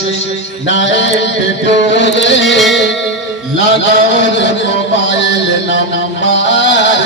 Night टोले लगाओ रे मोबाइल नंबर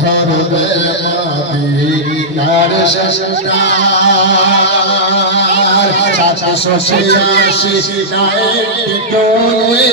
धरबे मदीनार सरकार 786 नाइट टोले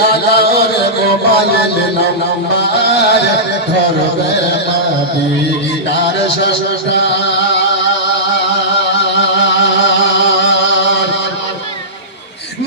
लगाओ रे मोबाइल नंबर धरबे मदीनार सरकार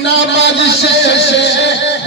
নামাজ শেষে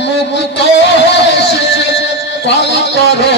মুক্ত হয়েছে কল করো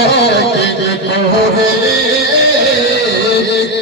করে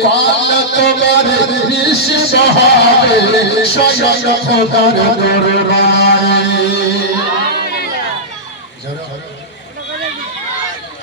কল তোমার বিশেষ হবে স্বয়ং খোদার দরবারে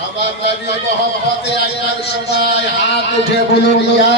আমার নবী মোহাম্মদে আইয়ার সময় হাত উঠে বলুন ইয়া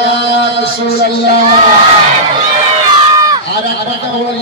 রাসূলুল্লাহ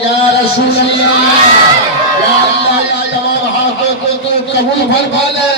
या रसूल अल्लाह या अल्लाह या तमाम हाथों को तो कबूल फरमाले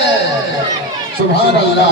सुभान अल्लाह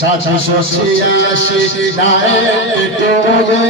786 नाइट टोले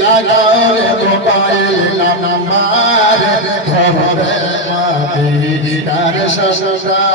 लगाओ रे मोबाइल नंबर धरबे मदीनार सरकार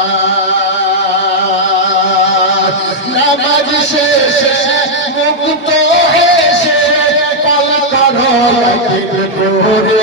नामाज শেষে মুক্ত হয়েছে কল করো করে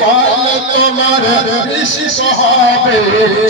কল তোমার বিশেষ হবে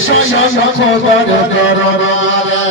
স্বয়ং খোদার দরবারে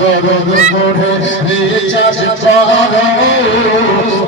দরদ করে রিচার্জ করো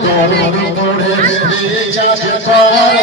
দরদ করে রিচার্জ করো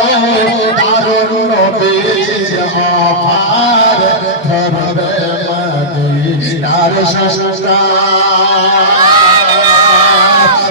দারুন নবীর অফার ধরবে মদীনার सरकार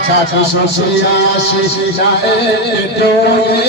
786 नाइट टोले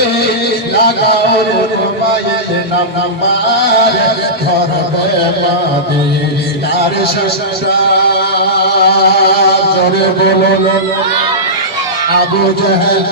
लगाओ रे मोबाइल नंबर धरबे मदीनार सरकार জোরে বলো আবু জাহেল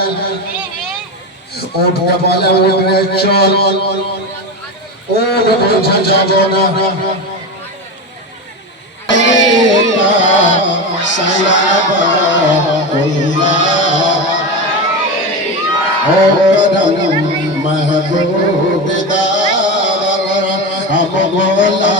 উঠে বলে উঠে চল ও বোঝা যাব না महबूब दार हम बोला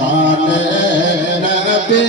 माने नबी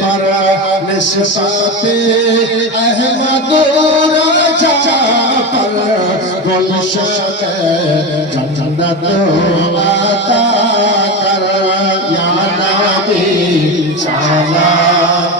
पर निस्बते अहमद राजा पर गुलशन जन्नत अता कर या नबी सलाम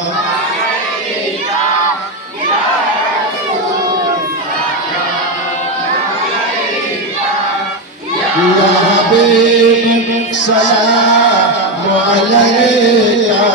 या हबीब सलाम अलैका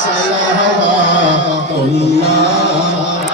सलावतुल्लाह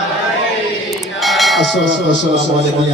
अलैका अस्सलामु अलैकुम।